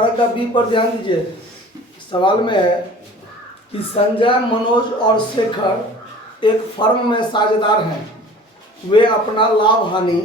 18 का बी पर ध्यान दीजिए। सवाल में है कि संजय, मनोज और शेखर एक फर्म में साझेदार हैं। वे अपना लाभ हानि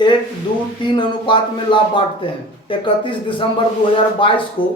1:2:3 अनुपात में लाभ बांटते हैं। 31 दिसंबर 2022 को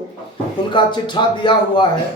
उनका चिट्ठा दिया हुआ है।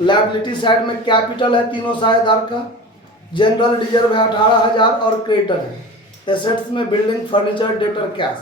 लायबिलिटी साइड में कैपिटल है तीनों साझेदार का, जनरल रिजर्व है 18,000 और क्रेडिटर है। एसेट्स में बिल्डिंग, फर्नीचर, डेटर, कैश।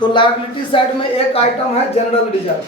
तो लायबिलिटी साइड में एक आइटम है जनरल रिजर्व,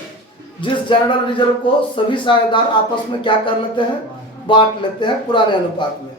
जिस जनरल रिजर्व को सभी साझेदार आपस में क्या कर लेते हैं, बांट लेते हैं पुराने अनुपात में।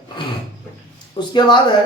उसके बाद है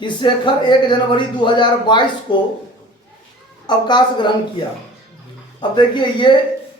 कि शेखर 1 जनवरी 2022 को अवकाश ग्रहण किया। अब देखिए ये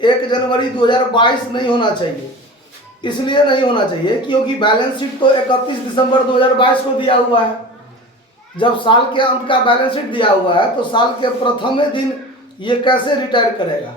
1 जनवरी 2022 नहीं होना चाहिए। इसलिए नहीं होना चाहिए क्योंकि बैलेंस शीट तो 31 दिसंबर 2022 को दिया हुआ है। जब साल के अंत का बैलेंस शीट दिया हुआ है तो साल के प्रथम दिन ये कैसे रिटायर करेगा?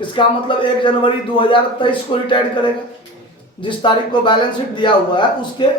इसका मतलब 1 जनवरी 2023 को रिटायर करेगा। जिस तारीख को बैलेंस शीट दिया हुआ है उसके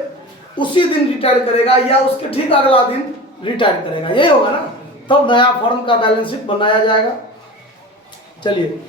उसी दिन रिटायर करेगा या उसके ठीक अगला दिन रिटायर करेगा, यही होगा ना। तब नया फर्म का बैलेंस शीट बनाया जाएगा। चलिए,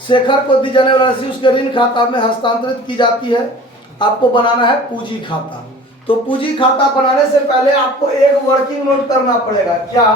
शेखर को दी जाने वाली राशि उसके ऋण खाता में हस्तांतरित की जाती है। आपको बनाना है पूंजी खाता। तो पूंजी खाता बनाने से पहले आपको एक वर्किंग नोट करना पड़ेगा। क्या?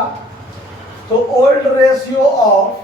तो ओल्ड रेशियो ऑफ,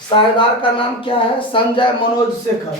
साझेदार का नाम क्या है? संजय, मनोज, शेखर।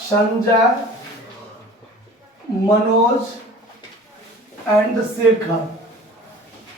संजय, मनोज एंड शेखर।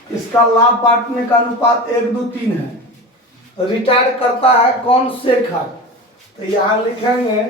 इसका लाभ बांटने का अनुपात 1:2:3 है। रिटायर करता है कौन? शेखर। तो यहां लिखेंगे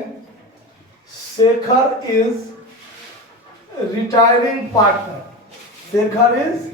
Shekhar is retiring partner. Shekhar is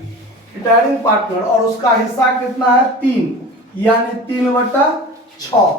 retiring partner और उसका हिस्सा कितना है? 3, यानी 3/6।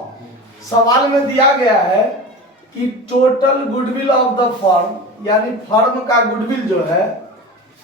सवाल में दिया गया है कि total goodwill of the firm, यानी फर्म का गुडविल जो है,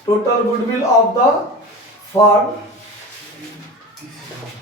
total goodwill of the firm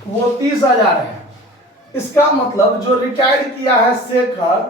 वो 30,000 है। इसका मतलब जो रिटायर किया है शेखर,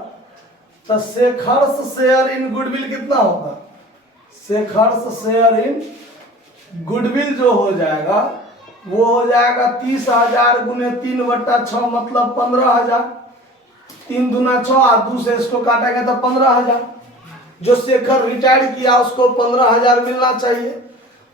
तो शेखर शेयर इन गुडविल कितना होगा? शेखर शेयर इन गुडविल जो हो जाएगा वो हो जाएगा 30,000 गुने 3/6 मतलब 15,000। 3 दूना 6 और 2 से इसको काटेंगे तो 15,000। जो शेखर रिटायर किया उसको 15,000 मिलना चाहिए।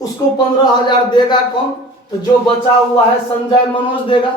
उसको 15,000 देगा कौन? तो जो बचा हुआ है संजय, मनोज देगा।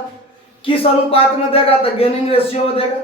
किस अनुपात में देगा? तो गेनिंग रेशियो में देगा।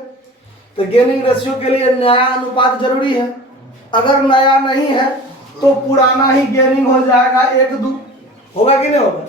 तो गेनिंग रेशियो के लिए नया अनुपात जरूरी है। अगर नया नहीं है तो पुराना ही गेनिंग हो जाएगा, 1:2 होगा कि नहीं होगा?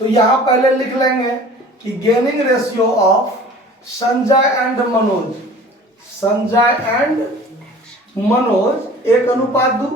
तो यहां पहले लिख लेंगे कि gaining ratio of Sanjay and Manoj, Sanjay and Manoj 1:2।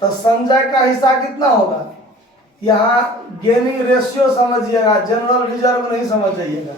तो संजय का हिस्सा कितना होगा? यहाँ गेनिंग रेशियो समझिएगा, जनरल रिजर्व नहीं समझ जाइएगा।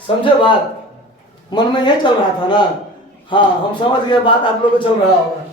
समझे बात? मन में यही चल रहा था ना? हाँ, हम समझ गए बात, आप लोग को चल रहा होगा।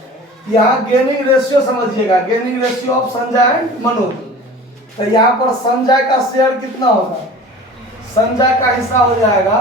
यहाँ गेनिंग रेशियो समझिएगा, gaining ratio of Sanjay and Manoj. तो यहाँ पर संजय का शेयर कितना होगा? संजय का हिस्सा हो जाएगा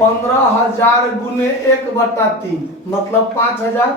15,000 गुने 1/3 मतलब 5,000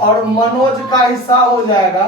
और मनोज का हिस्सा हो जाएगा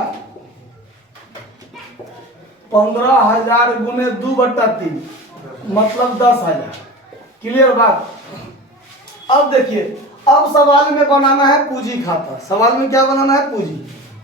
15,000 गुने 2/3 मतलब 10,000। क्लियर बात? अब देखिए, अब सवाल में बनाना है पूंजी खाता। सवाल में क्या बनाना है? पूंजी।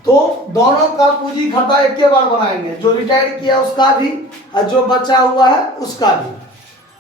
तो दोनों का पूंजी खाता एक के बार बनाएंगे, जो रिटायर किया उसका भी और जो बचा हुआ है उसका भी।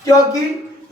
क्योंकि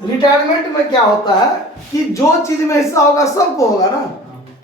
रिटायरमेंट में क्या होता है कि जो चीज में हिस्सा होगा सबको होगा ना।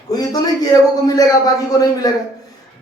कोई तो नहीं कि एगो को मिलेगा बाकी को नहीं मिलेगा।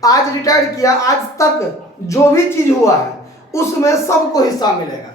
आज रिटायर किया, आज तक जो भी चीज हुआ है उसमें सबको हिस्सा मिलेगा।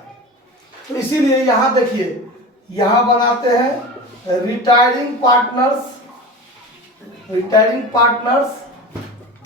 तो इसीलिए यहां देखिए, यहां बनाते हैं रिटायरिंग पार्टनर्स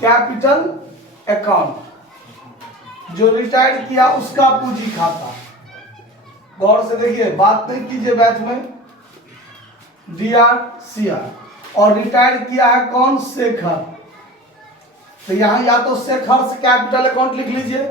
कैपिटल अकाउंट। जो रिटायर किया उसका पूंजी खाता। गौर से देखिए, बात नहीं कीजिए बैच में। DRCR और रिटायर किया है कौन? शेखर। तो यहाँ या तो शेखर से कैपिटल अकाउंट लिख लीजिए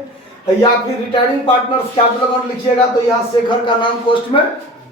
या फिर रिटायरिंग पार्टनर्स कैपिटल अकाउंट लिखिएगा। तो यहाँ शेखर का नाम पोस्ट में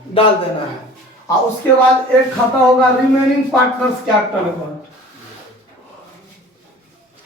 डाल देना है। और उसके बाद एक खाता होगा remaining partners capital account,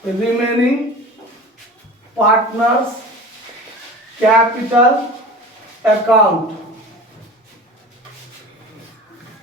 remaining partners capital account.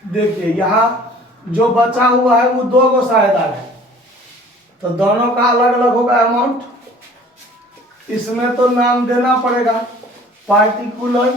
देखिए यहाँ जो बचा हुआ है वो 2 गो साझेदार है, तो दोनों का अलग अलग होगा अमाउंट। इसमें तो नाम देना पड़ेगा पार्टिकुलर,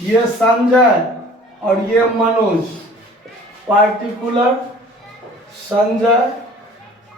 ये संजय और ये मनोज, पार्टिकुलर संजय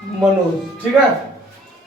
मनोज, ठीक है।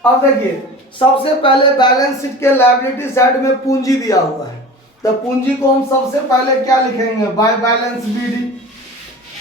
अब देखिए सबसे पहले बैलेंस शीट के लायबिलिटी साइड में पूंजी दिया हुआ है, तो पूंजी को हम सबसे पहले क्या लिखेंगे, बाय बैलेंस बीडी।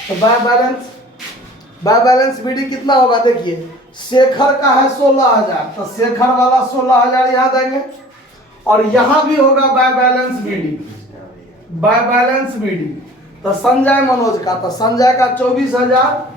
तो बाय बैलेंस बीडी कितना होगा, देखिए शेखर का है 16,000, तो शेखर वाला 16,000 यहाँ देंगे, और यहाँ भी होगा बाय बैलेंस बीडी। तो संजय मनोज का, तो संजय का 24,000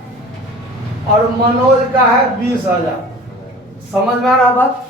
और मनोज का है 20,000। समझ में आ रहा बात,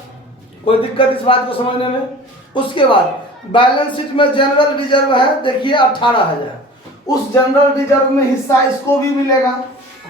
कोई दिक्कत इस बात को समझने में। उसके बाद बैलेंस शीट में जनरल रिजर्व है, देखिए 18,000, उस जनरल रिजर्व में हिस्सा इसको भी मिलेगा,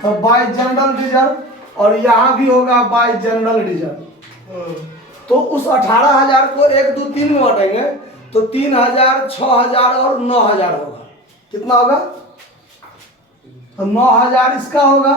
तो बाय जनरल रिजर्व, और यहाँ भी होगा बाय जनरल रिजर्व। तो उस 18,000 को 1, 2, 3 में बांटेंगे, तो 3,000, 6,000 और 9,000 होगा। कितना होगा, तो 9,000 इसका होगा,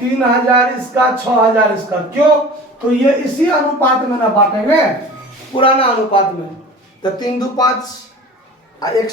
3,000 इसका, 6,000 इसका। क्यों, तो ये इसी अनुपात में ना बांटेंगे, पुराना अनुपात में। तो 3, 2, 5, 1,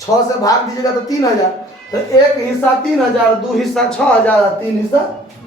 6 से भाग दीजिएगा तो 3,000, तो 1 हिस्सा 3,000, 2 हिस्सा 6,000, 3 हिस्सा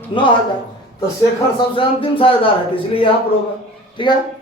9,000। तो शेखर सबसे अंतिम साझेदार है, तो इसलिए यहाँ पर होगा, ठीक है।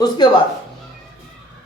उसके बाद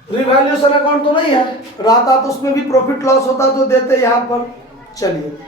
रिवैल्यूएशन अकाउंट तो नहीं है, रहता तो उसमें भी प्रॉफिट लॉस होता तो देते यहाँ पर। चलिए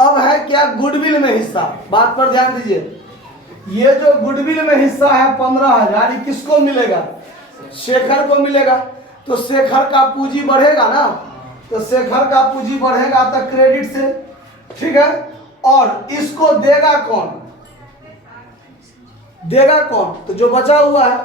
अब है क्या, गुडविल में हिस्सा, बात पर ध्यान दीजिए। ये जो गुडविल में हिस्सा है 15,000, ये किसको मिलेगा, शेखर को मिलेगा। तो शेखर का पूंजी बढ़ेगा ना, तो शेखर का पूंजी बढ़ेगा तो क्रेडिट से, ठीक है। और इसको देगा कौन, तो जो बचा हुआ है,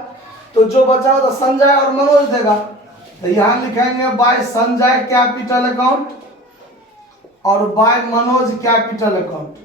तो जो बचा हुआ तो संजय और मनोज देगा। तो यहां लिखेंगे बाय संजय कैपिटल अकाउंट और बाय मनोज कैपिटल अकाउंट।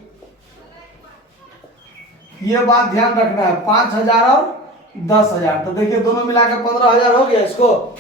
ये बात ध्यान रखना है, 5,000 और 10,000, तो देखिए दोनों मिलाकर 15,000 हो गया इसको।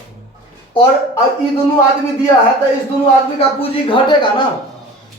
और अब ये दोनों आदमी दिया है, तो इस दोनों आदमी का पूंजी घटेगा ना,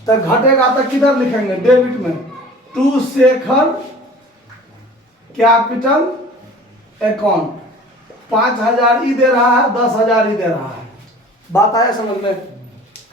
तो घटेगा तो किधर लिखेंगे, डेबिट में, टू शेखर कैपिटल अकाउंट। 5,000 ही दे रहा है, 10,000 ही दे रहा है, बात आया समझ में।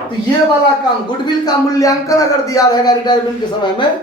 तो ये वाला काम, गुडविल का मूल्यांकन अगर दिया रहेगा रिटायरमेंट के समय में,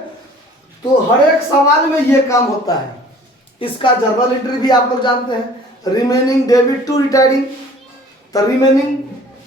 तो हर एक सवाल में ये काम होता है। इसका जर्नल एंट्री भी आप लोग जानते हैं, रिमेनिंग डेबिट टू रिटायरिंग। तो रिमेनिंग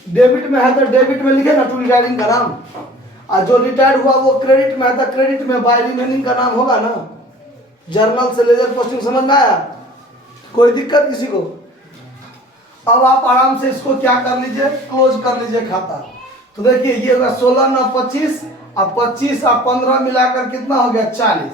डेबिट में है तो डेबिट में लिखे ना टू रिटायरिंग का नाम, और जो रिटायर्ड हुआ वो क्रेडिट में है तो क्रेडिट में बाय रिमेनिंग का नाम होगा ना। जर्नल से लेजर पोस्टिंग समझ में आया, कोई दिक्कत किसी को। अब आप आराम से इसको क्या कर लीजिए, क्लोज कर लीजिए खाता। तो देखिए ये होगा 16, 9, 25, अब 25 और 15 मिलाकर कितना हो गया, 40।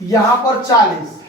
यहाँ पर 40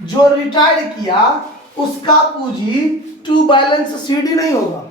जो रिटायर किया उसका पूंजी टू बैलेंस सीडी नहीं होगा,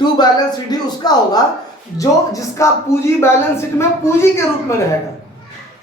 टू बैलेंस सीडी उसका होगा जो जिसका पूंजी बैलेंस शीट में पूंजी के रूप में रहेगा।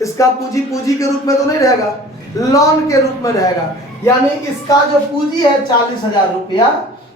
इसका पूंजी पूंजी के रूप में तो नहीं रहेगा, लोन के रूप में रहेगा। यानी इसका जो पूंजी है 40,000 रुपया,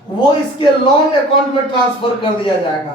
वो इसके लोन अकाउंट में ट्रांसफर कर दिया जाएगा।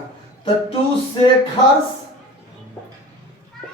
तो टू शेखर्स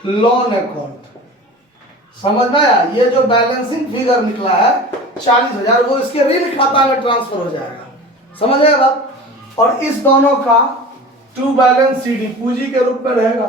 लोन अकाउंट, समझ में आया। ये जो बैलेंसिंग फिगर निकला है 40,000, वो इसके ऋण खाता में ट्रांसफर हो जाएगा, समझ आया बात। और इस दोनों का टू बैलेंस सीडी पूंजी के रूप में रहेगा।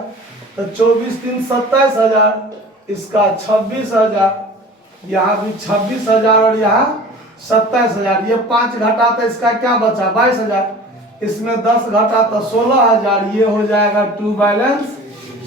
तो 24, 3, 27,000, इसका 26,000, यहाँ भी 26,000 और यहाँ 27,000। ये 5 घटा तो इसका क्या बचा, 22,000। इसमें 10 घटा तो 16,000। ये हो जाएगा टू बैलेंस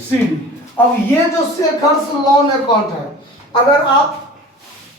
सीडी। अब ये जो शेखर्स लोन अकाउंट है, अगर आप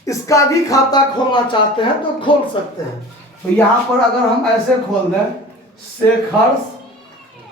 इसका भी खाता खोलना चाहते हैं तो खोल सकते हैं। तो यहाँ पर अगर हम ऐसे खोल दें शेखर्स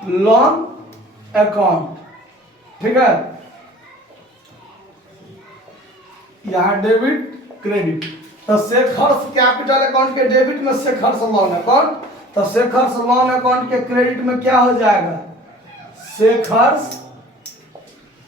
लोन अकाउंट, ठीक है, यहाँ डेबिट क्रेडिट, तो शेखर्स कैपिटल अकाउंट के डेबिट में शेखर्स लोन अकाउंट, तो शेखर्स लोन अकाउंट के क्रेडिट में क्या हो जाएगा, Shekhar's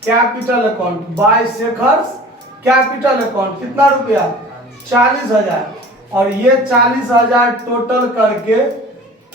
capital account by Shekhar's capital account. कितना रुपया, 40,000। और ये 40,000 टोटल करके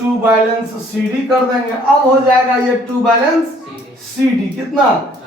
टू बैलेंस CD कर देंगे। अब हो जाएगा ये टू बैलेंस CD कितना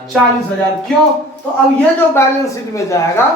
40,000। क्यों? तो अब ये जो बैलेंस शीट में जाएगा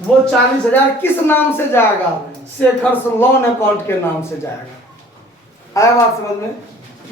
वो 40,000 किस नाम से जाएगा? शेखर लोन अकाउंट के नाम से जाएगा। आया बात समझ में?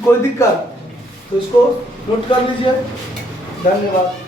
कोई दिक्कत? तो इसको नोट कर लीजिए। धन्यवाद।